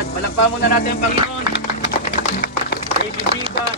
God. Palakpakan muna natin ang Panginoon. Thank you, Jesus.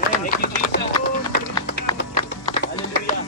Thank you, Jesus. Hallelujah.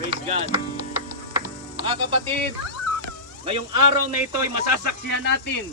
Praise God. Mga kapatid, ngayong araw na ito ay masasaksihan natin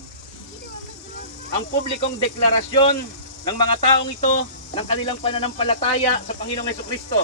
ang publikong deklarasyon ng mga taong ito ng kanilang pananampalataya sa Panginoong Jesucristo.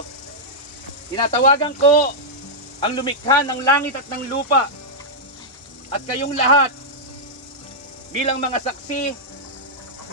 Tinatawagan ko ang lumikha ng langit at ng lupa at kayong lahat bilang mga saksi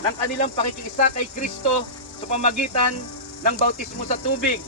ng kanilang pakikiisa kay Kristo sa pamagitan ng bautismo sa tubig.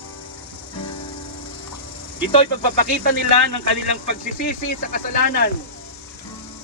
Ito ay pagpapakita nila ng kanilang pagsisisi sa kasalanan,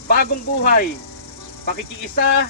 bagong buhay, pakikiisa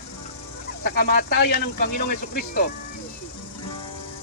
sa kamatayan ng Panginoong Jesucristo.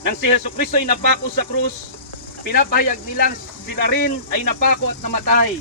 Nang si Jesucristo ay napako sa krus, pinapahayag nilang sila rin ay napako at namatay.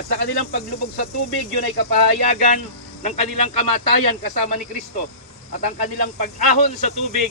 At sa kanilang paglubog sa tubig, yun ay kapahayagan ng kanilang kamatayan kasama ni Kristo. At ang kanilang pag-ahon sa tubig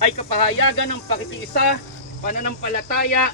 ay kapahayagan ng pakikiisa, pananampalataya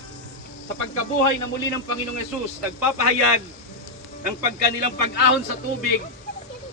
sa pagkabuhay na muli ng Panginoong Yesus. Nagpapahayag ng pagkanilang pag-ahon sa tubig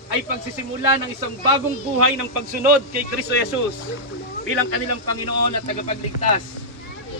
ay pagsisimula ng isang bagong buhay ng pagsunod kay Kristo Jesus bilang kanilang Panginoon at tagapagligtas,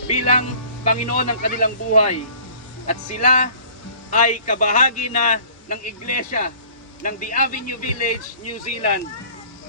bilang Panginoon ng kanilang buhay. At sila ay kabahagi na ng iglesia ng The Avenue Village, New Zealand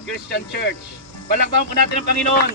Christian Church. Palakpakan po natin ang Panginoon.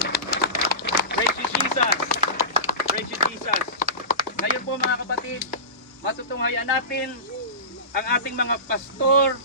Praise you, Jesus. Praise you, Jesus. Ngayon po mga kapatid, matutunghayan natin ang ating mga pastor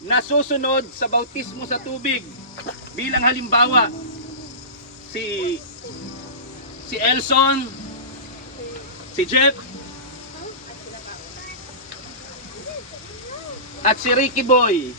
na susunod sa bautismo sa tubig. Bilang halimbawa, si Elson, si Jeff, at si Ricky Boy.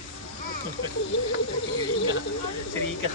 Si Rika.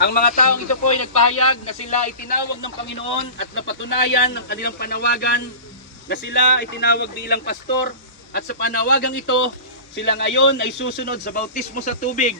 Ang mga taong ito po ay nagpahayag na sila ay tinawag ng Panginoon at napatunayan ng kanilang panawagan na sila ay tinawag bilang pastor, at sa panawagang ito, sila ngayon ay susunod sa bautismo sa tubig.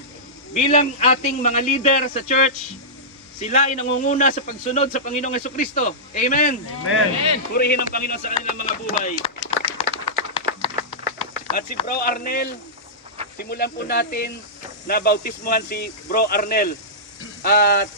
Bilang ating mga leader sa church, sila ay nangunguna sa pagsunod sa Panginoong Jesucristo. Amen? Amen. Purihin ang Panginoon sa kanilang mga buhay. At si Bro Arnel, simulan po natin na bautismuhan si Bro Arnel. At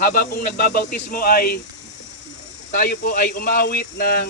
habang pong nagbabautismo ay tayo po ay umawit ng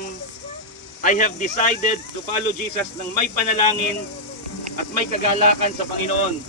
I have decided to follow Jesus ng may panalangin at may kagalakan sa Panginoon.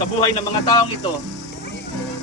Sa buhay ng mga taong ito,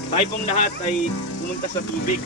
tayo pong lahat ay pumunta sa tubig.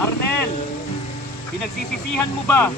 Arnel, pinagsisisihan mo ba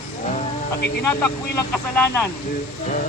at itinatakwil ang kasalanan,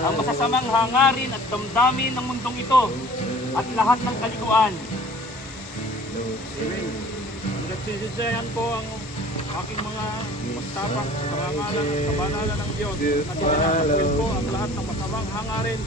ang masasamang hangarin at damdamin ng mundong ito at lahat ng kaliguan? Nagsisisihan ko ang aking mga magtapak sa pangalan at kabanalan ng Diyos at itinatakwil ko ang lahat ng masamang hangarin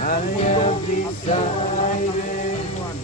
ng mundo at lahat ng kaliguan.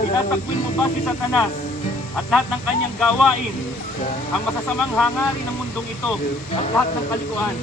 Tinatakwil mo ba si Satanas at lahat ng kanyang gawain, ang masasamang hangarin ng mundong ito at lahat ng kalikuan?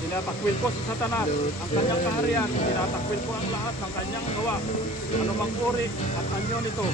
Tinatakwil ko si Satanas, ang kanyang kaharian. Tinatakwil ko ang lahat ng kanyang gawa, anumang uri at anyo nito,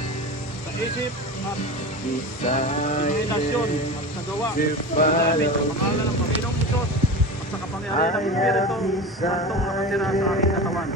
sa isip at imahinasyon at sa gawa. Gamit ang pangalan ng Panginoong Diyos at sa kapangyarihan ng Espiritu Santong nakatira sa aking katawan.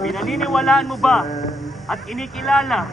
Pinaniniwalaan mo ba at inikilala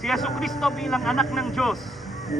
si Jesucristo bilang anak ng Diyos,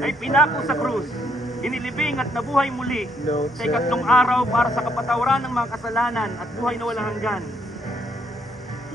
ay pinako sa krus, inilibing at nabuhay muli sa ikatlong araw para sa kapatawaran ng mga kasalanan at buhay na walang hanggan?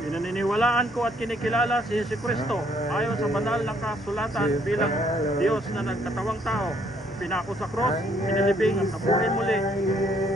Pinaniniwalaan ko at kinikilala si Jesucristo ayon sa banal na kasulatan bilang Diyos na nagkatawang tao, pinako sa krus, inilibing at nabuhay muli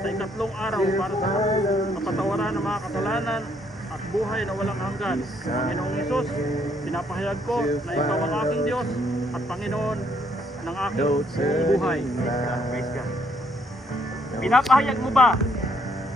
sa ikatlong araw para sa kapatawaran ng mga kasalanan at buhay na walang hanggan. Panginoong Hesus, pinapahayag ko na ikaw ang aking Diyos at Panginoon ng aking buhay. Praise God. Pinapahayag mo ba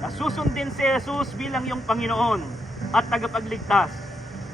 na susundin si Jesus bilang iyong Panginoon at tagapagligtas,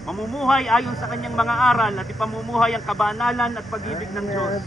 mamumuhay ayon sa kanyang mga aral at ipamumuhay ang kabanalan at pag-ibig ng Diyos?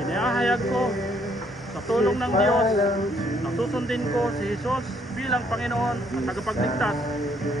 Pinahayag ko sa tulong ng Diyos na susundin ko si Jesus bilang Panginoon at tagapagligtas,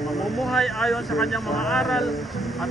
mamumuhay ayon sa kanyang mga aral at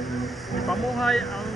ipamuhay ang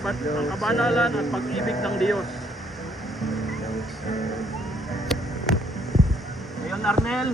kabanalan at pag-ibig ng Diyos. Ngayon, Arnel,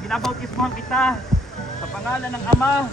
binabautismohan kita sa pangalan ng Ama,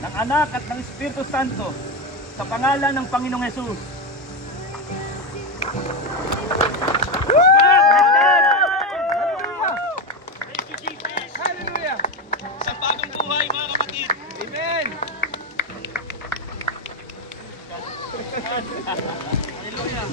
ng Anak at ng Espiritu Santo, sa pangalan ng Panginoong Hesus. Hallelujah! Sa bagong buhay, mga kapatid. Amen!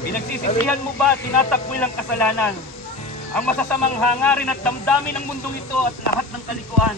Pinagsisisihan mo ba at tinatakwil ang kasalanan, ang masasamang hangarin at damdamin ng mundong ito at lahat ng kalikuan?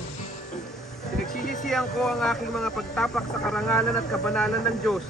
Pinagsisisihan ko ang aking mga pagtapak sa karangalan at kabanalan ng Diyos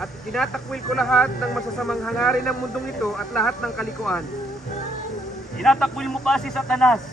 at tinatakwil ko lahat ng masasamang hangarin ng mundong ito at lahat ng kalikuan. Tinatakwil mo ba si Satanas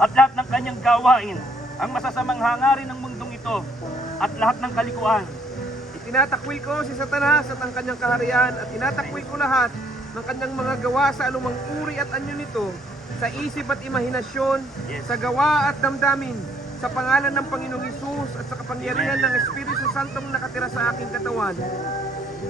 at lahat ng kanyang gawain, ang masasamang hangarin ng mundong ito at lahat ng kalikuan? Itinatakwil ko si Satanas at ang kanyang kaharian at tinatakwil ko lahat ng kanyang mga gawa sa anumang uri at anyo nito, sa isip at imahinasyon, sa gawa at damdamin, sa pangalan ng Panginoong Hesus at sa kapangyarihan ng Espiritu Santong nakatira sa aking katawan.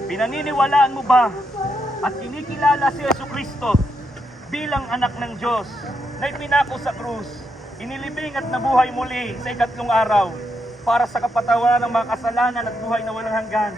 Pinaniniwalaan mo ba at kinikilala si Jesucristo bilang anak ng Diyos na ipinako sa krus, inilibing at nabuhay muli sa ikatlong araw para sa kapatawaran ng mga kasalanan at buhay na walang hanggan?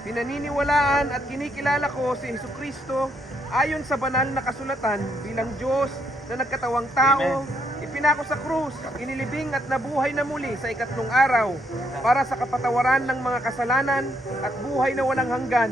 Pinaniniwalaan at kinikilala ko si Jesucristo ayon sa banal na kasulatan bilang Diyos na nagkatawang tao, ipinako sa krus, inilibing at nabuhay na muli sa ikatlong araw para sa kapatawaran ng mga kasalanan at buhay na walang hanggan.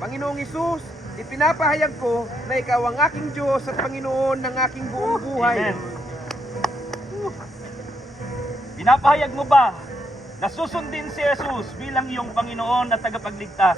Panginoong Hesus, ipinapahayag ko na ikaw ang aking Diyos at Panginoon ng aking buong buhay. Amen. Pinapahayag mo ba na susundin si Jesus bilang iyong Panginoon at tagapagligtas,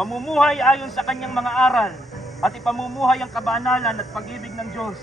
mamumuhay ayon sa kanyang mga aral, at ipamumuhay ang kabanalan at pag-ibig ng Diyos?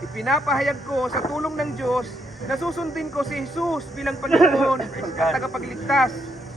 Ipinapahayag ko sa tulong ng Diyos na susundin ko si Jesus bilang Panginoon at tagapagligtas,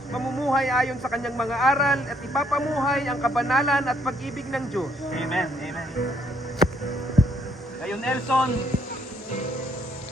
mamumuhay ayon sa kanyang mga aral at ipapamuhay ang kabanalan at pag-ibig ng Diyos. Amen. Amen. Ngayon, Nelson,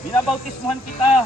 binabautismuhan kita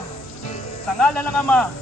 sa ngalan ng Ama,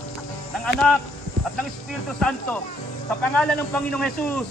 ng Anak at ng Espiritu Santo, sa pangalan ng Panginoong Hesus.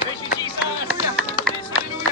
Praise you, Jesus!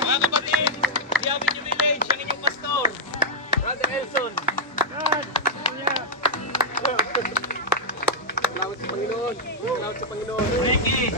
Mga kapatid, we have in your village ang inyong pastor, Brother Elson. Salamat sa Panginoon. Salamat sa Panginoon. Ricky,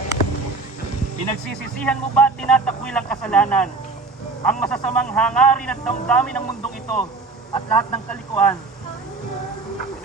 pinagsisisihan mo ba at tinatakwil ang kasalanan, ang masasamang hangarin at damdamin ng mundong ito at lahat ng kalikuan?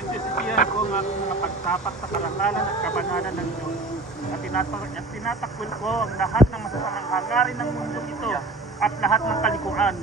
Pinagsisisihan ko ang aking mga pagtapak sa karangalan at kabanalan ng Diyos at tinatakwil ko ang lahat ng masasamang hangarin ng mundong ito at lahat ng kalikuan.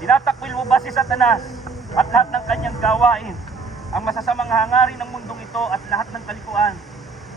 Tinatakwil mo ba si Satanas at lahat ng kanyang gawain, ang masasamang hangarin ng mundong ito at lahat ng kalikuan?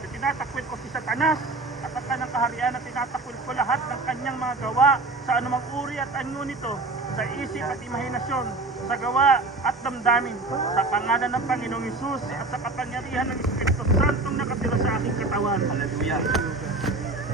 Tinatakwil ko si Satanas at ang kanyang kaharian at tinatakwil ko lahat ng kanyang mga gawa sa anumang uri at anyo nito, sa isip at imahinasyon, sa gawa at damdamin, sa pangalan ng Panginoong Hesus at sa kapangyarihan ng Espiritu Santong nakatira sa aking katawan. Hallelujah.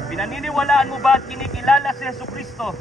Pinaniniwalaan mo ba at kinikilala si Jesucristo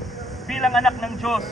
bilang anak ng Diyos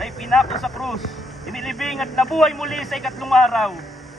na ipinako sa krus, inilibing at nabuhay muli sa ikatlong araw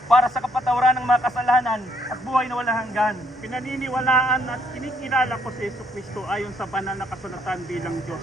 para sa kapatawaran ng mga kasalanan at buhay na walang hanggan? Pinaniniwalaan at kinikilala ko si Jesucristo ayon sa banal na kasulatan bilang Diyos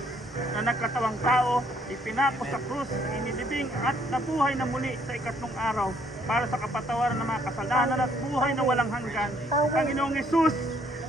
na nagkatawang tao, ipinako sa krus, inilibing at nabuhay na muli sa ikatlong araw para sa kapatawaran ng mga kasalanan at buhay na walang hanggan. Panginoong Hesus,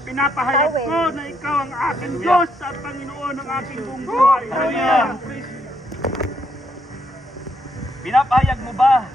pinapahayag ko na ikaw ang aking Diyos at Panginoon ng aking buong buhay. Hallelujah. Pinapahayag mo ba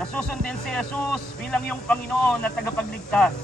na susundin si Jesus bilang iyong Panginoon at tagapagligtas,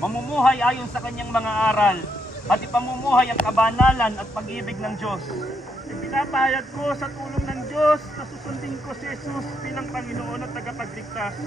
mamumuhay ayon sa kanyang mga aral, at ipamumuhay ang kabanalan at pag-ibig ng Diyos? Pinapahayag ko sa tulong ng Diyos na susundin ko si Jesus bilang Panginoon at tagapagligtas,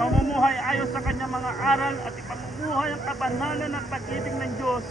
mamumuhay ayon sa kanyang mga aral at ipamumuhay ang kabanalan at pag-ibig ng Diyos.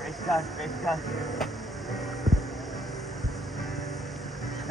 Praise God, praise God.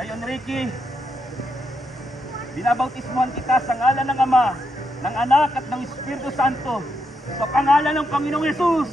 Ngayon, Ricky, binabautismuhan kita sa ngalan ng Ama, ng Anak at ng Espiritu Santo, sa pangalan ng Panginoong Hesus.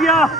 Hallelujah!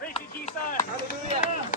Praise you, Jesus! Hallelujah!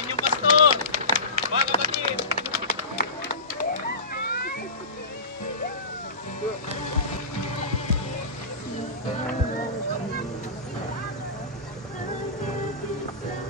Inyong pastor, mga kapatid.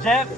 Jeff,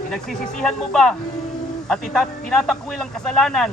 pinagsisisihan mo ba at tinatakwil ang kasalanan,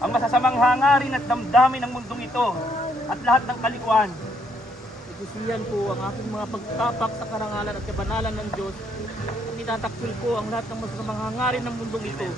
ang masasamang hangarin at damdamin ng mundong ito at lahat ng kalikuan? Nagsisihan ko ang aking mga pagtapak sa karangalan at kabanalan ng Diyos at itatakwil ko ang lahat ng masasamang hangarin ng mundong ito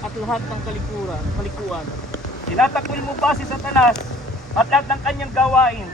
at lahat ng kalikuan. Tinatakwil mo ba si Satanas at lahat ng kanyang gawain,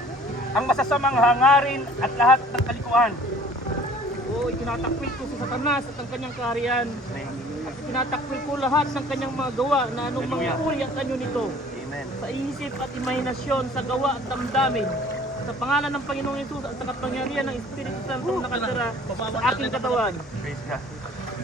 ang masasamang hangarin at lahat ng kalikuan? Oo, itinatakwil ko si Satanas at ang kanyang kaharian at itinatakwil ko lahat ng kanyang mga gawa na anong mga uri at anyo nito Amen. sa isip at imahinasyon, sa gawa at damdamin, sa pangalan ng Panginoong Hesus at sa kapangyarihan ng Espiritu Santo na nakatira sa aking katawan. Praise God.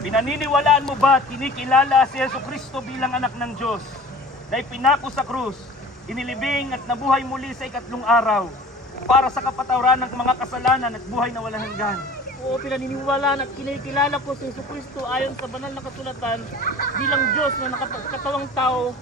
Pinaniniwalaan mo ba at kinikilala si Jesucristo bilang anak ng Diyos na ipinako sa krus, inilibing at nabuhay muli sa ikatlong araw para sa kapatawaran ng mga kasalanan at buhay na walang hanggan? Oo, pinaniniwalaan at kinikilala ko si Jesucristo ayon sa banal na kasulatan bilang Diyos na nakatawang tao,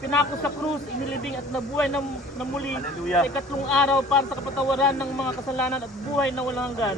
pinako sa krus, inilibing at nabuhay na muli Hallelujah. sa ikatlong araw para sa kapatawaran ng mga kasalanan at buhay na walang hanggan.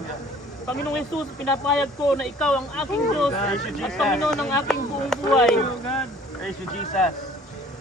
Panginoong Hesus, pinapahayag ko na ikaw ang aking Diyos at Panginoon ng aking buong buhay. Praise you, Jesus.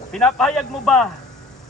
Pinapahayag mo ba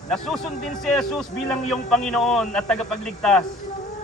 na susundin si Jesus bilang iyong Panginoon at tagapagligtas?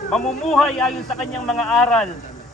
Mamumuhay ayon sa kanyang mga aral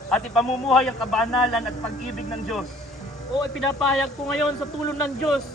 at ipamumuhay ang kabanalan at pag-ibig ng Diyos. Oo, ipinapahayag ko ngayon sa tulong ng Diyos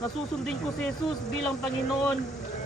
na susundin ko si Jesus bilang Panginoon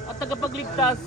at tagapagligtas.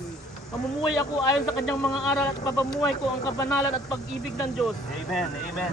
Mamumuhay ako ayon sa kanyang mga aral at papamuhay ko ang kabanalan at pag-ibig ng Diyos. Amen, amen.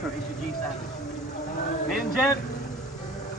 Praise you, Jesus. Ngayon, Jeff,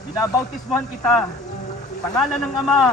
binabautismohan kita sa pangalan ng Ama,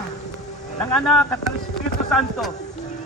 ng Anak at ng Espiritu Santo,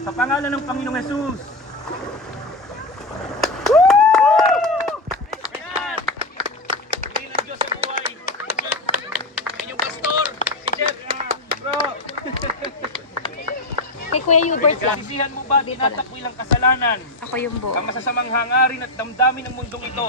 sa pangalan ng Panginoong Hesus. Piliin ng Diyos sa buhay. Inyong pastor, si Jeff. Bro, Kay Kuya Hubert lang. sisihan mo ba tinatakwil ang kasalanan, Ako yung buo. ang masasamang hangarin at damdamin ng mundong ito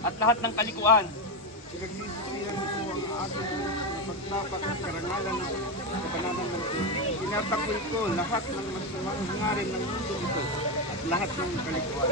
at lahat ng kalikuan? Pinagsisisihan ko ang aking pagtapak sa karangalan ng kabanalan ng Diyos. Tinatakwil ko lahat ng masamang hangarin ng mundo ito at lahat ng kalikuan.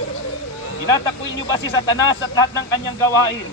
Tinatakwil niyo ba si Satanas at lahat ng kanyang gawain,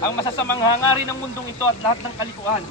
ang masasamang hangarin ng mundong ito at lahat ng kalikuan?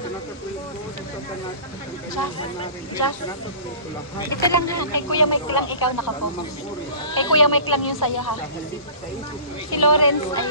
Tinatakwil ko sa Satanas at ang kanyang hangarin. Tinatakwil ko lahat Ito lang ha, kay Kuya Mike lang ikaw nakapokus. Kay Kuya Mike lang yung sa'yo ha. Si Lawrence ay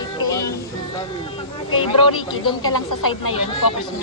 kay Bro Ricky, doon ka lang sa side na yun, focus mo.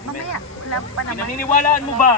Mamaya, wala pa naman. Pinaniniwalaan mo ba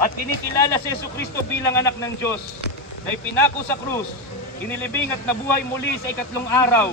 at kinikilala si Jesucristo bilang anak ng Diyos na ipinako sa krus, inilibing at nabuhay muli sa ikatlong araw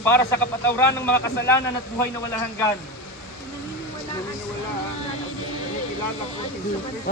para sa kapatawaran ng mga kasalanan at buhay na walang hanggan? Naniniwalaan at kinikilala ko si Jesucristo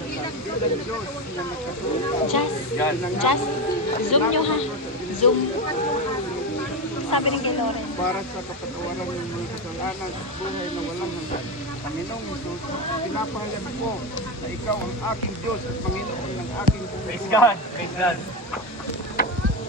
bilang Diyos na nagkatulong Just, zoom nyo ha. Zoom. Sabi ni kay Lawrence. para sa kapatawaran ng mga kasalanan at buhay na walang hanggan. Panginoong Hesus, pinapahayag ko na ikaw ang aking Diyos at Panginoon ng aking buhay. Praise God! Praise God!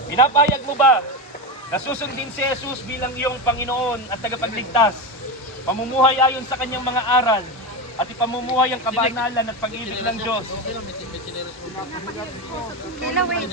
Pinapahayag mo ba na susundin si Jesus bilang iyong Panginoon at tagapagligtas, pamumuhay ayon sa kanyang mga aral, at ipamumuhay ang kabanalan at pag-ibig ng Diyos? Kila, wait.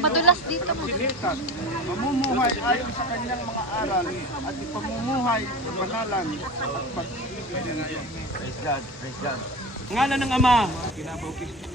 Madulas dito mo. Sinitas, mamumuhay ayon sa kanyang mga aral at ipamumuhay sa banalan at pag-ibig ng Diyos. Praise God! Praise God! Ngalan ng Ama,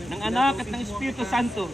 ng Anak at ng Espiritu Santo,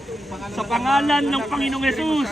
sa pangalan ng Panginoong Hesus.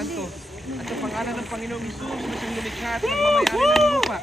At sa pangalan ng Panginoong Hesus na siyang lumikha at nagmamayari ng lupa.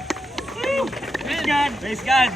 Praise God! Praise God!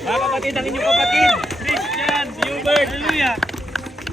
Mga kapatid, ang inyong kapatid, Christian, si Hubert, hallelujah!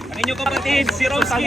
Ang inyong kapatid, si Rosky,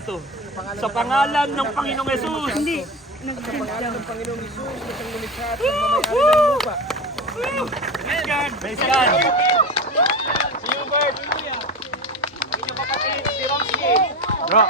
sa pangalan ng Panginoong Hesus. Sa pangalan ng Panginoong Hesus na siyang lumikha at nagmamayari ng lupa. Praise God! Praise God! Si Hubert, hallelujah! Ang inyong kapatid, si Rosky. Bro!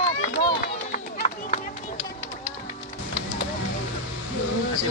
Si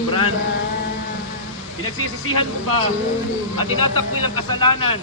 Bran, pinagsisisihan mo ba at tinatakwil ang kasalanan,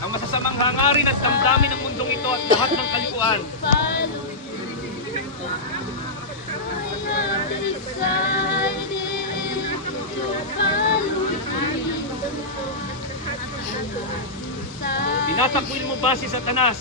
ang masasamang hangarin at damdamin ng mundong ito at lahat ng kalikuan? Tinatakwil mo ba si Satanas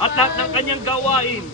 at lahat ng kanyang gawain,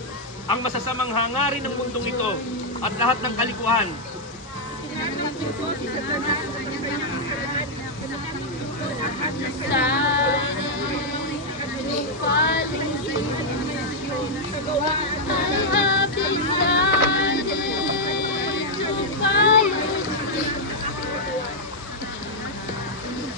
ang masasamang hangarin ng mundong ito, at lahat ng kalikuhan.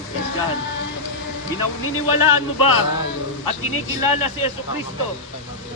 Yes, God. Niniwalaan mo ba at kinikilala si Jesucristo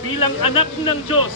bilang anak ng Diyos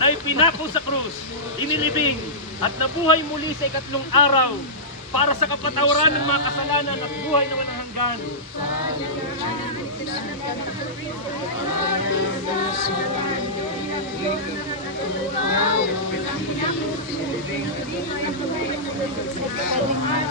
na ipinako sa krus, inilibing at nabuhay muli sa ikatlong araw para sa kapatawaran ng mga kasalanan at buhay na walang hanggan?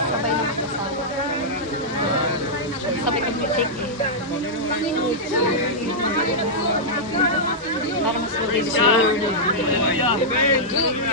Sabay na magkasama. Sabay mag-take eh. Para mas mabilis. Hallelujah.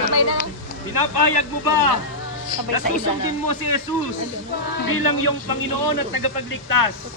Sabay na. Pinapahayag mo ba Sabay na sa isa. susundin mo si Jesus bilang iyong Panginoon at tagapagligtas?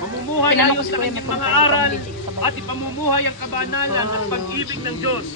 Mamumuhay ayon sa kanyang mga aral at ipamumuhay ang kabanalan at pag-ibig ng Diyos.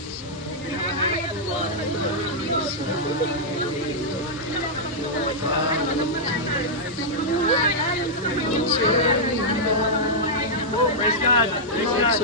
Praise God! Praise God!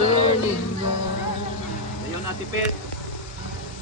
Ngayon, Ate Pet,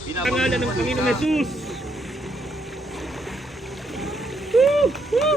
pinangalan ng Panginoong Jesus.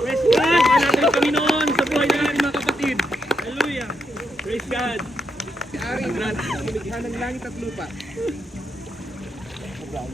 Praise God! Mahalin ng Panginoon sa buhay natin mga kapatid. Hallelujah! Praise God! Si Ari, lumikha ng langit at lupa. Praise God!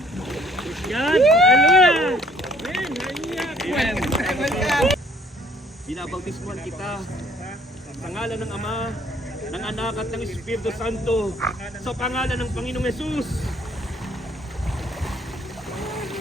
Hallelujah! Amen! Hallelujah! Amen! Binabautismuhan kita sa ngalan ng Ama, ng Anak at ng Espiritu Santo, sa pangalan ng Panginoong Jesus.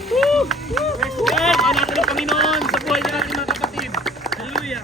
Praise God! Mahalin ng Panginoon sa buhay natin mga kapatid. Hallelujah!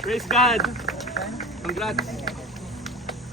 Praise God! Congrats!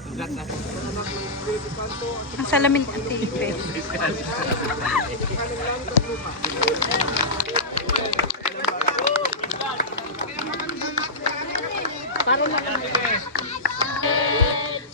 Congrats na. Ang salamin at tipe. Praise God!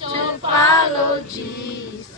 To follow Jesus.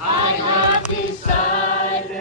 I have decided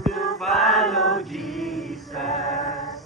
to follow Jesus.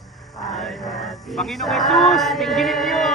Panginoong Jesus, tinginin niyo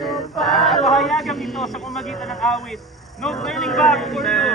ang pahayagang ito sa pamagitan ng awit. No turning back for you.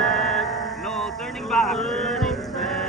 No turning back.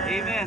Amen.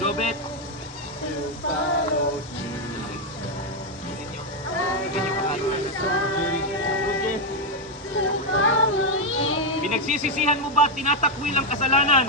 Jobet. Pinagsisisihan mo ba at tinatakwil ang kasalanan,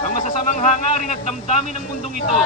ang masasamang hangarin at damdamin ng mundong ito,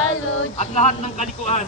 at lahat ng kalikuan?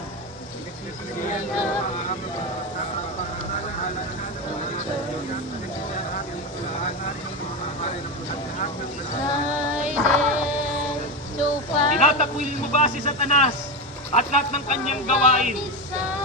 Tinatakwil mo ba si Satanas at lahat ng kanyang gawain,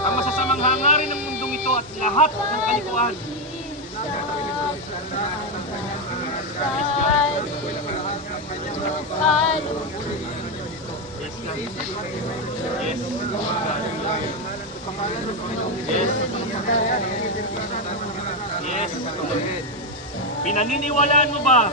ang masasamang hangarin ng mundong ito at lahat ng kalikuan? Yes, God. Yes. Yes. Yes. Pinaniniwalaan mo ba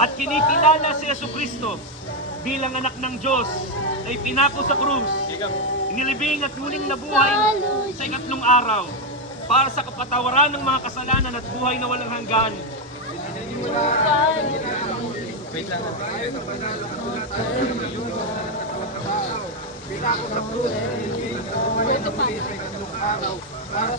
at kinikilala si Jesucristo bilang anak ng Diyos na ipinako sa krus, inilibing at muling nabuhay sa ikatlong araw para sa kapatawaran ng mga kasalanan at buhay na walang hanggan?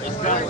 Yes, God.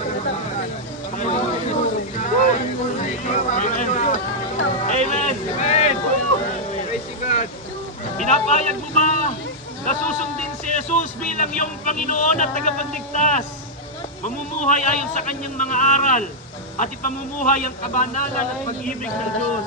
Amen. Amen. Praise you, God. Pinapayag mo ba na susundin si Jesus bilang iyong Panginoon at tagapagligtas? Mamumuhay ayon sa kanyang mga aral at ipamumuhay ang kabanalan at pag-ibig ng Diyos.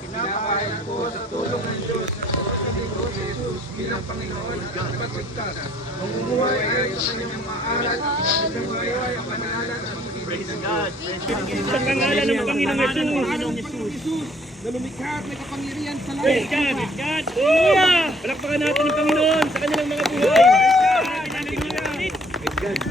Pinapahayag ko sa tulong ng Diyos, susundin ko si Jesus bilang Panginoon at tagapagligtas. Mamumuhay ayon sa kanyang mga aral at ipamumuhay ang kabanalan at pag-ibig Praise ng God. Diyos. Sa pangalan ng Panginoong Jesus, na lumikha at may kapangyarihan sa langit. Praise God. Praise God. Hallelujah. Palakpakan natin ang Panginoon sa kanilang mga buhay. Praise God. Hallelujah.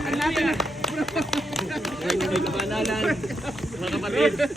Ang natin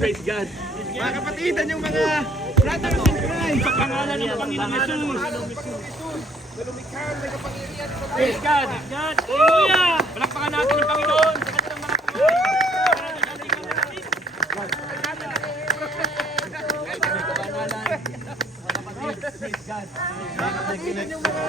Praise God. Mga kapatid, yung mga brothers in Christ. Sa pangalan ng Panginoong Jesus. Na lumikha may kapangyarihan sa langit. Praise God. God. Hallelujah. Palakpakan natin ang Panginoon sa kanilang mga buhay. Praise God. Mga kapatid, yung mga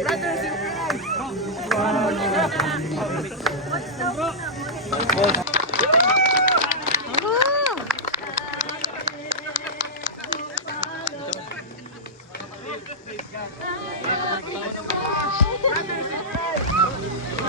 brothers in Christ.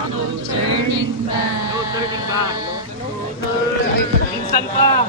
No turning back. Minsan pa,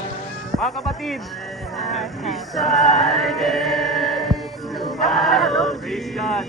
mga kapatid. Praise God.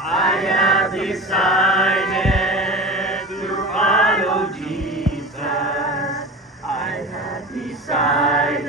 I have decided to follow Jesus. I have decided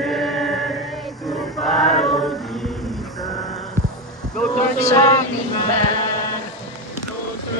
to follow Jesus. No turning back.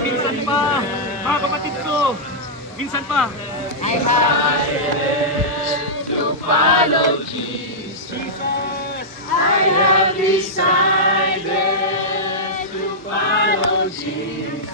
Minsan pa, mga kapatid ko. Minsan pa. I have decided to follow Jesus. I have decided to follow Jesus.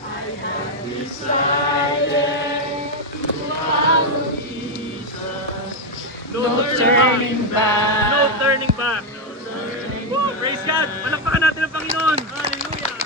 I have decided to follow Jesus. No turning back. No turning back. Woo! Praise God! Palakpakan natin ang Panginoon. Hallelujah!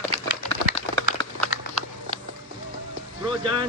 Bro, John.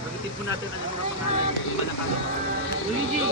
Pag-itip po natin ang mga pangalan. Palakpakan. Luigi.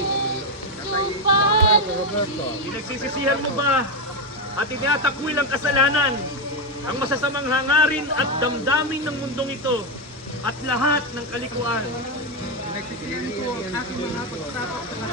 Pinagsisisihan mo ba at tinatakwil ang kasalanan, ang masasamang hangarin at damdamin ng mundong ito at lahat ng kalikuan? Pinagsisihan ko ang aking mga pagtapak sa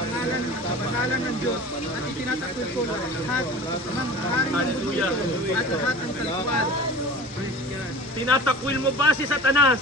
kapangalan ng Diyos at itinatakwil ko lahat ng kasamang hangarin ng mundo Hallelujah. at lahat ng kalikuan. Tinatakwil mo ba si Satanas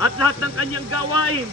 at lahat ng kanyang gawain,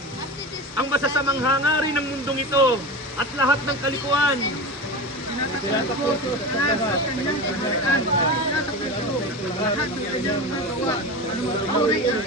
ang masasamang hangarin ng mundong ito at lahat ng kalikuan? Tinatakbo ko sa kanyang kahayan. Tinatakbo ko lahat ng kanyang mga gawa. Anumang kaurian,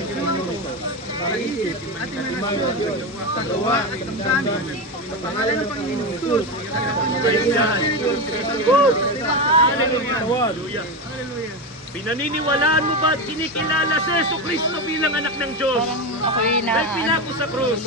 pag-isip at imanasyon, sa gawa at damdamin. Sa pangalan ng Panginoon Jesus, at sa pangalan ng Espiritu Hallelujah. Pinaniniwalaan mo ba at kinikilala si Jesucristo bilang anak ng Diyos? Ako'y Dahil pinako sa krus,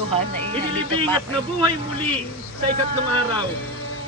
inilibing at nabuhay muli sa ikatlong araw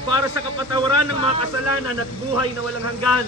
para sa kapatawaran ng mga kasalanan at buhay na walang hanggan.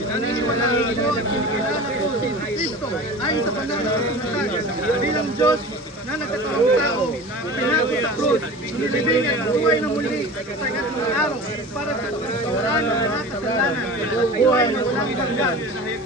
Naniniwalaan ko at kinikilala ko si Kristo ayon sa pangalan ng Panginoon bilang Diyos na nagkatawang tao, pinako sa krus, nilibing at buhay na muli sa ikatlong araw para sa kapatawaran ng mga kasalanan at buhay na walang hanggan.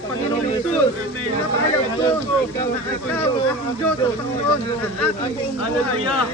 Panginoon Jesus, pinapahayag ko na ikaw ang aking Diyos at Panginoon ng aking buong buhay. Hallelujah!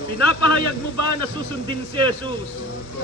Pinapahayag mo ba na susundin si Jesus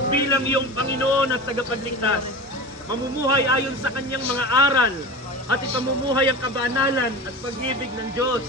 bilang iyong Panginoon at tagapagligtas? Mamumuhay ayon sa kanyang mga aral at ipamumuhay ang kabanalan at pag-ibig ng Diyos.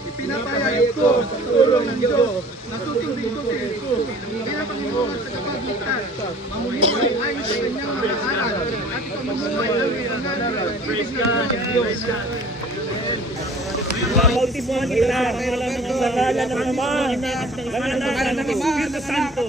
Ipinapahayag ko sa tulong ng Diyos na susundin ko si Jesus bilang Panginoon sa kapagligtas, mamumuhay ayon sa kanyang mga aral at ipamumuhay ang kabanalan. Praise God! Praise God! Bautismuhan kita sa pangalan ng Pangalan ng Ama, ng Anak, ng Espiritu Santo.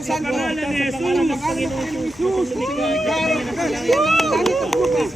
Sa pangalan ni Jesus, Panginoon Jesus,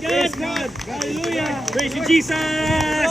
Praise God! Hallelujah! Praise you, Jesus!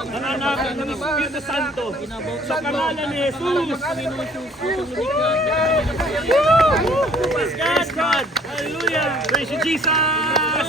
Ang Anak ng Espiritu Santo. Sa pangalan ni Jesus, Panginoon Jesus. Praise God! Hallelujah! Praise you, Jesus!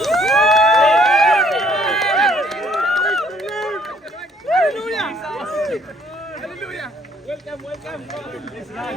Hallelujah! Hallelujah! Welcome, welcome! Praise God!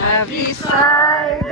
I've decided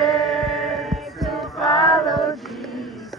to follow Jesus.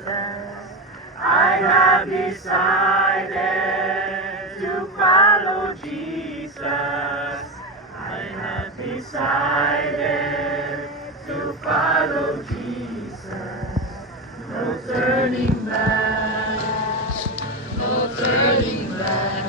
I have decided to follow Jesus. I have decided to follow Jesus. No turning back. No turning back.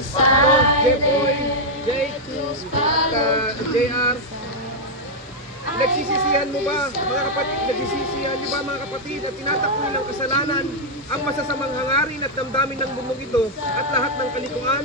Jeboy, Jake, JR. Nagsisisihan mo ba, mga kapatid, nagsisisihan niyo ba mga kapatid at tinatakbo ng kasalanan ang masasamang hangarin at damdamin ng mundong ito at lahat ng kalikuan?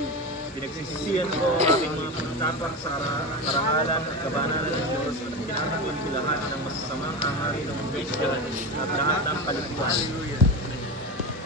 Pinagsisisihan ko ang aking mga pagtapak sa karangalan at kabanalan ng Diyos at tinatakwil ko lahat ng masasamang hangarin ng mundo ito at lahat ng kalikuan.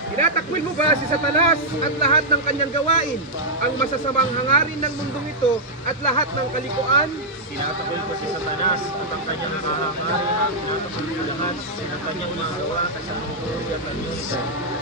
Tinatakwil mo ba si Satanas at lahat ng kanyang gawain, ang masasamang hangarin ng mundong ito at lahat ng kalikuan? Tinatakwil ko si Satanas at ang kanyang kahangarin, tinatakwil ko lahat ng kanyang mga gawa sa mundo at ang ito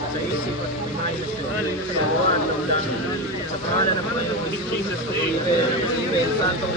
sa isip at imahe ng Diyos, sa gawa at ulanan. Sa pangalan ng Panginoon Jesus Amen. Santong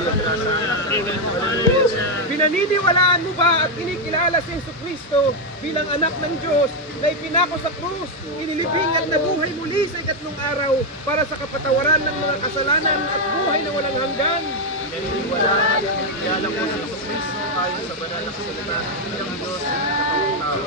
Pinaniniwalaan mo ba at kinikilala si Jesucristo bilang anak ng Diyos na ipinako sa krus, inilibing at nabuhay muli sa ikatlong araw para sa kapatawaran ng mga kasalanan at buhay na walang hanggan? Pinaniniwalaan at kinikilala ko si Jesucristo ayon sa banal na kasulatan bilang Diyos at katawang tao.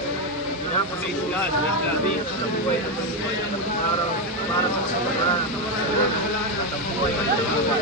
Pinako sa islan, naglabing at nabuhay ng mabuhay ng tatlong araw para sa kapatawaran ng mga kasalanan at ang buhay ng kaluluwa.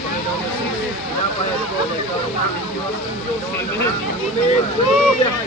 Panginoon Jesus, pinapahayag ko na ikaw ang aking Diyos, ang Panginoon ng aking buhay.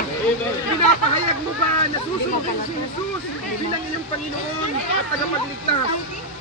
Pinapahayag mo ba na susundin si Jesus bilang iyong Panginoon at tagapagligtas?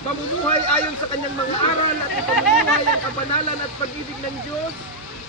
Mamumuhay ayon sa kanyang mga aral at ipamumuhay ang kabanalan at pag-ibig ng Diyos?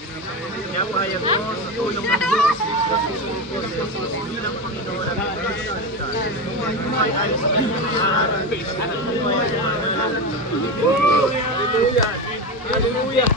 Pinapahayag ko sa tulong ng Diyos, susunod ko si Jesus bilang Panginoon at tagapagligtas. Mamumuhay ayon sa kanyang mga aral at ipamumuhay ang kabanalan at pag-ibig ng Diyos. Hallelujah!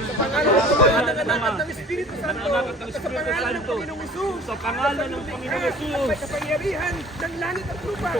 Sa pangalan ng anak at ng Espiritu Santo, sa pangalan ng Panginoong Hesus, Sa pangalan ng Panginoong Jesus. may kapangyarihan ng langit at lupa.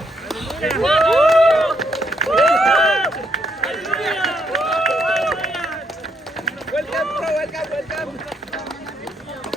Welcome bro, welcome.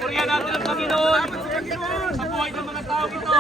Purihan natin ang Panginoon sa buhay ng mga tao ito.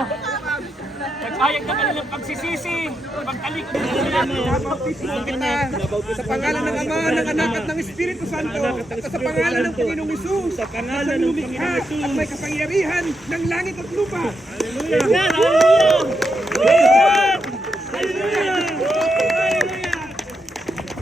Nagpahayag na kanilang pagsisisi, pagkalikod nila. Baptismo kita sa pangalan ng Ama, ng Anak at ng Espiritu Santo, at sa pangalan ng Panginoong Hesus, sa pangalan ng Panginoong Hesus, at may kapangyarihan ng langit at lupa.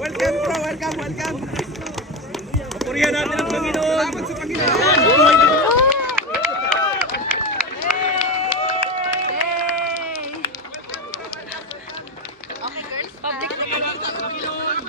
Welcome bro, welcome. Purihan natin ang Panginoon. Salamat sa Panginoon.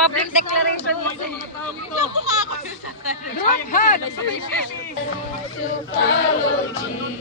Public declaration mo.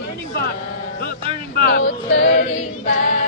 Turning back. No turning back. Turning back,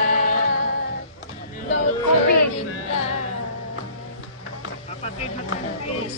no turning back. Kapatid na Timothy,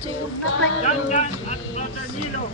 To find Jan at Brother Nilo.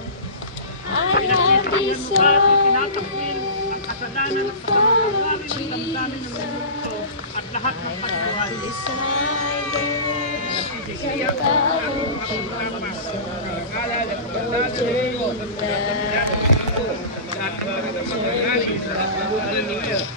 I have Pinagsisihan mo ba at decided tinatakwil ang kasalanan at pagkakamali ng damdamin ng mundo ito at lahat ng pagkawan.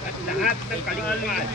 At lahat ng kalikuan.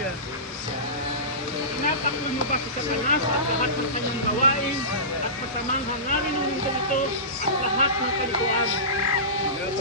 Tinatakbo mo ba si Satanas at lahat ng kanyang gawain at masamang hangarin ng mundo ito at lahat ng kalikuan?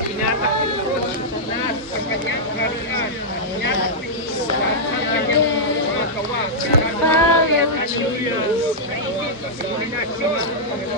Tinatakil ko si Satanas ang kanyang kariyan at tinatakil ko ang kanyang mga gawa. Hallelujah!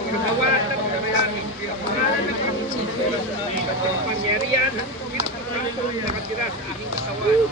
Magawa ng damdamin, pinakalan ng pagkakulo at ang pangyarihan ng Panginoon na nakatira sa aking katawan.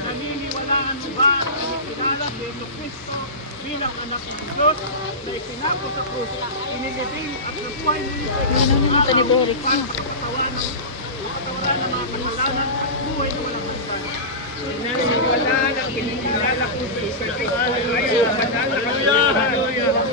Naniniwalaan mo ba at kinikilala si Jesucristo bilang anak ng Diyos na ipinako sa krus, inilibing at nabuhay muli sa isang araw para sa kapatawaran ng mga kasalanan at buhay na walang hanggan. Naniniwalaan at kinikilala ko si Jesucristo ayon sa banal na kasulatan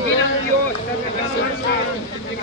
bilang Diyos na nagkasala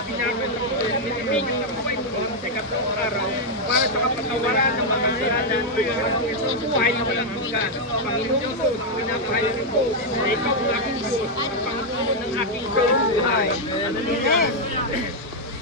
pinakot ako inilibing at nabuhay muli sa ikatlong araw para sa kapatawaran ng mga kasalanan at buhay na walang hanggan. Panginoon Diyos, pinapahayag ko na ikaw ang aking Diyos, ang Panginoon ng aking buhay.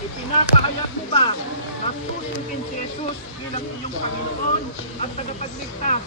Ipinapahayag mo ba na susundin si Jesus bilang iyong Panginoon at tagapagligtas,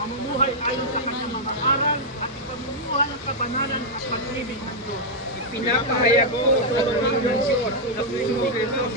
mamumuhay ayon sa kanyang mga aral at ipamumuhay ang kabanalan at pag-ibig ng Diyos? Pinapahayag ko sa Panginoon ng Diyos na susundin ko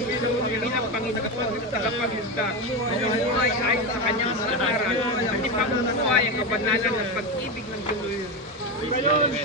bilang Panginoon at tagapagligtas, mamumuhay ayon sa kanyang mga aral at ipamumuhay ang kabanalan at pag-ibig ng ngayon,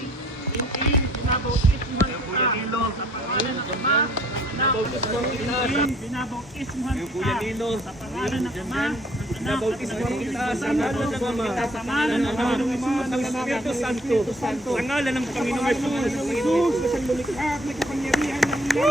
binabautismuhan kita sa pangalan ng Ama, Anak, binabautismuhan kita sa pangalan ng Ama, Anak, Bautismuhan kita sa ngalan ng Ama, sa pangalan ng Ama, ng Espiritu Santo, sa ngalan ng Panginoong Jesus. Jesus, kasang lulikha at may kapangyarihan ng langit.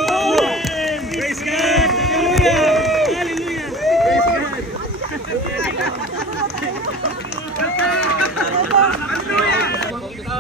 Praise God! Hallelujah! Hallelujah! Praise God!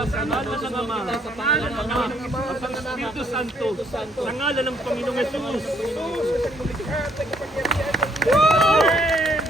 Sa ngalan ng Ama, sa pangalan ng Ama, at ng Espiritu Santo, sa ngalan ng Panginoong Jesus.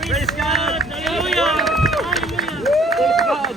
Praise God! Hallelujah! Hallelujah! Praise God!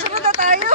Sumunod na tayo.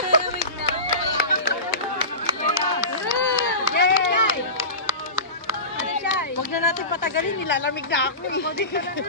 Huwag na natin patagalin, nilalamig na ako eh.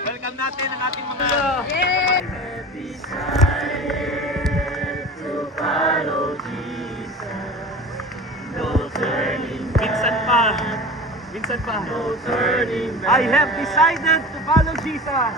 Welcome natin ang ating mga Minsan pa. I have decided to follow Jesus.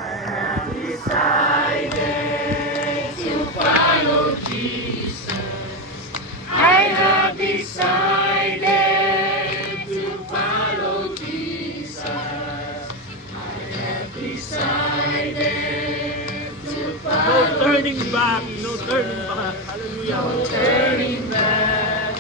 No turning back. No turning back. Hallelujah. No turning back.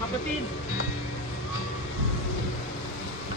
Kapatid,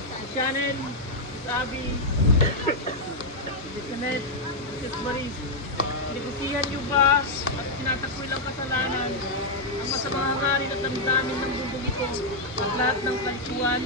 si Shannon, si Abby, si Janet, si Maris, pinagsihan niyo ba at tinatakboy lang kasalanan ang masamang hangarin at damdamin ng mundong ito at lahat ng kalituan?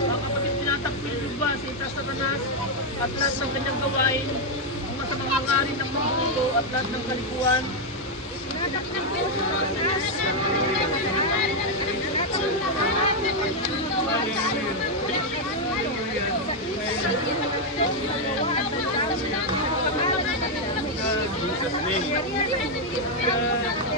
Mga kapatid, tinatakboy niyo ba si Satanas at lahat ng kanyang gawain, ang masamang hangarin ng mundo ito at lahat ng kalikuan?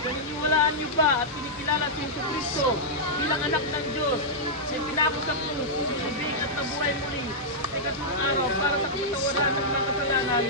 Naniniwalaan niyo ba at kinikilala si Jesucristo bilang anak ng Diyos, siya pinako sa krus, sinibig at nabuhay muli sa ikatlong araw para sa kapatawaran ng mga kasalanan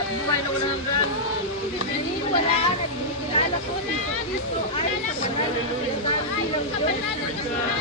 at buhay na walang hanggan? Naniniwalaan at kinikilala ko si Jesucristo ayon sa banal na kasulatan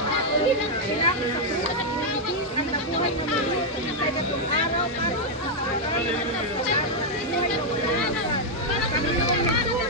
bilang Diyos bilang pinako sa krus at sinibig at nabuhay na muli sa ikatlong araw para sa kapatawaran ng mga kasalanan at buhay na walang hanggan. Kami naman ito,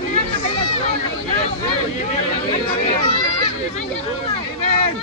pinakahayag ko na ikaw Amen!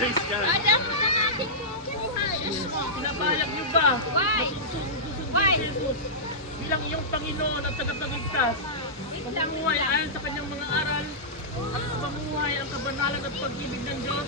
Praise God! Pinapahayag niyo ba na susundin si Jesus bilang iyong Panginoon at tagapagligtas? Mamuhay ayon sa kanyang mga aral at mamuhay ang kabanalan at pag-ibig ng Diyos?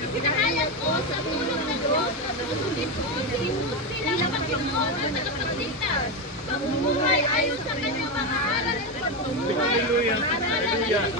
Pinahayag ko sa tulong ng Diyos na susundin ko si Jesus bilang Panginoon at tagapagligtas. Pamumuhay ayon sa kanyang mga aral at pagmumuhay ang aralan ng Diyos.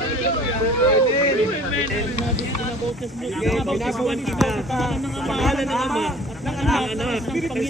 Binabautizuan kita sa pangalan ng Ama at ng Anak ng Espiritu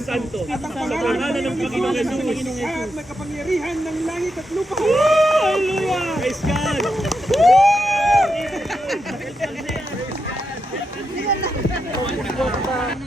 Santo sa pangalan ng Panginoong Jesus. At may kapangyarihan ng langit at lupa. Hallelujah! Praise God!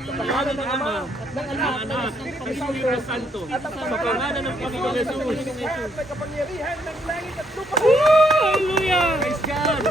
Sa pangalan ng Ama at ng Anak ng Espiritu Santo sa pangalan ng Panginoong Jesus. At may kapangyarihan ng langit at lupa. Hallelujah! Praise God!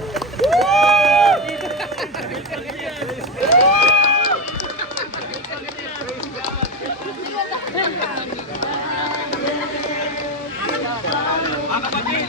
Mga kapatid,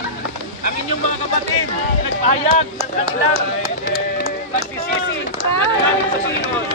ang inyong mga kapatid, Nagpahayag ng kanilang pagsisisi at galing sa Panginoon.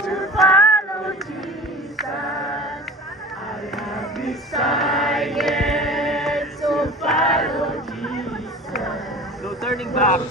no turning back.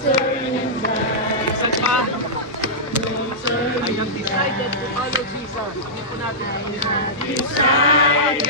Minsan pa, I have decided to follow Jesus. Hindi po natin ang decided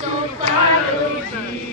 to follow Jesus.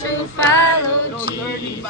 To follow Jesus.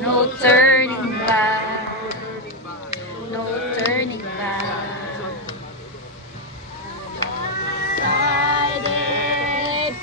No turning back. No turning back. Decided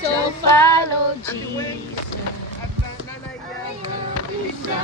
to follow Jesus. At nanay Linda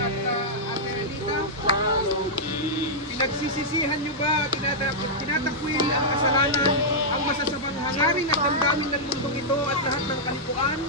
at pinagsisisihan niyo ba, tinatakwil ang kasalanan, ang masasabang hangarin at damdamin ng mundong ito at lahat ng kalikuan?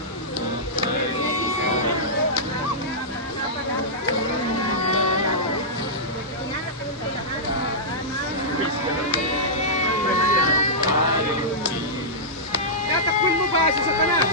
Tinatakwil mo ba si Satanas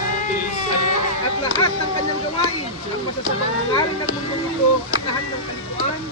at lahat ng kanyang gawain, ang masasabang hangarin ng mundong ito at lahat ng kalikuan?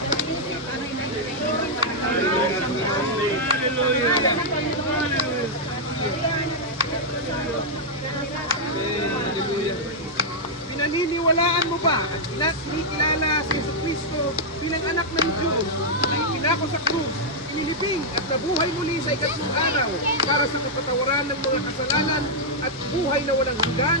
Pinaniniwalaan mo ba at kinikilala si Jesucristo bilang anak ng Diyos na ipinako sa krus, inilibing at nabuhay muli sa ikatlong araw para sa kapatawaran ng mga kasalanan at buhay na walang hanggan?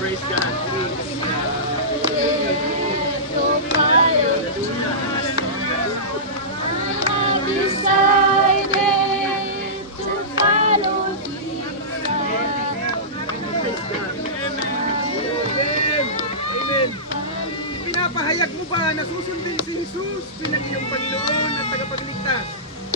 Praise God. Decided to follow Jesus. Amen! Amen! Pinapahayag mo ba na susundin si Jesus bilang iyong Panginoon at tagapagligtas?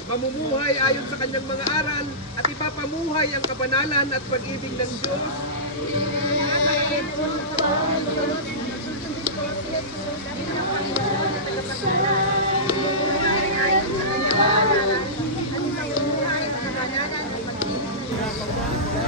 Mamumuhay ayon sa kanyang mga aral at ipapamuhay ang kabanalan at pag-ibig ng Diyos?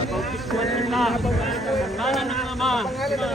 Bautiskuhan kita sa pangalan ng Ama,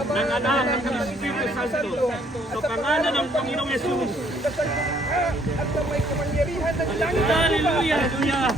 ng Anak, at ng Espiritu Santo, sa pangalan ng Panginoong Yesus. At sa may kapangyarihan ng langit at lupa. Hallelujah! Hallelujah!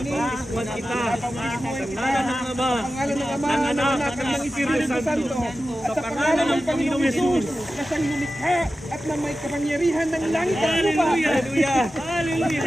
Bautiskuhan kita sa pangalan ng Ama, Pangalan ng Ama, ng ng Anak, Anak, at ng ng Espiritu Santo, at sa pangalan ng Panginoong Yesus. na siyang lumikha at na may kapangyarihan ng langit at lupa. Hallelujah! Hallelujah!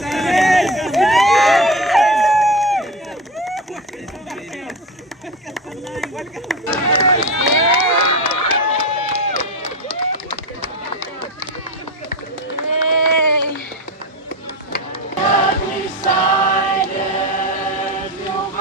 Hallelujah!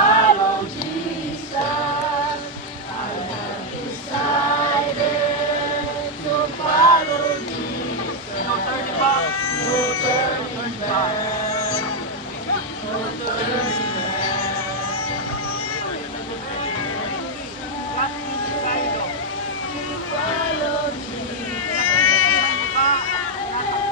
Yay!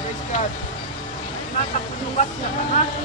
Praise God. Tinataklubat niya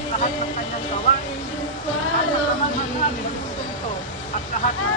lahat ng kanyang gawain, at sa mga hangarin ng mundo ito, at lahat ng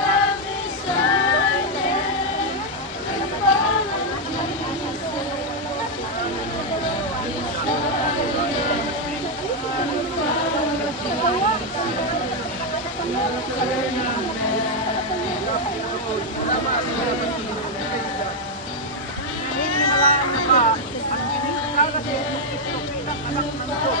Naniniwalaan mo ba ang kinikilala si Jesucristo bilang anak ng Diyos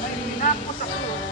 na iminako sa krus,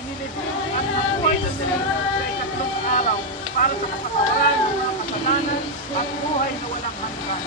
inilibing at nabuhay na sila sa ikatlong araw para sa kapatawaran ng mga kasalanan at buhay na walang hanggan.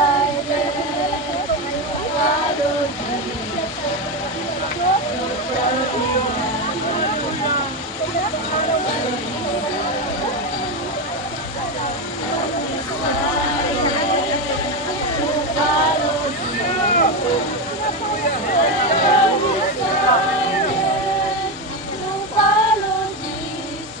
To follow Jesus.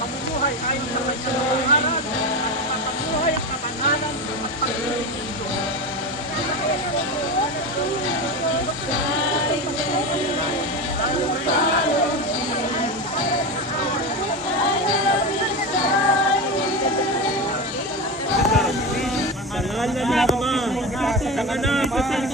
mamumuhay ayon sa kanyang pangaral at papamuhay ang kabanalan at pagdinig ng Diyos. Pangalan ng Ama, ng Anak, at ng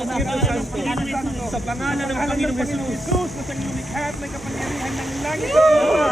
Espiritu Santo. Sa pangalan ng Panginoong Jesus. Jesus na sa lumikha at may kapangyarihan ng langit at lupa.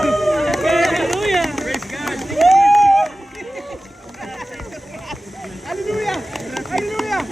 Hallelujah! Praise God! Hallelujah! Hallelujah!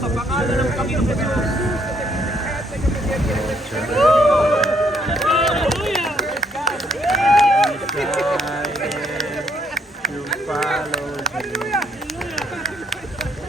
Sa pangalan ng Panginoong Jesus.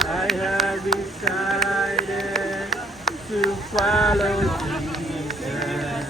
I have decided to follow Jesus.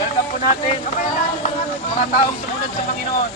Welcome po natin mga taong sumunod sa Panginoon.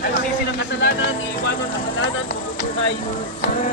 Nagsisi ng kasalanan, iiwanan ang kasalanan, mabubuhay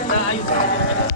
na ayon sa kanyang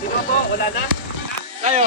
Sino po? Wala na? Kayo?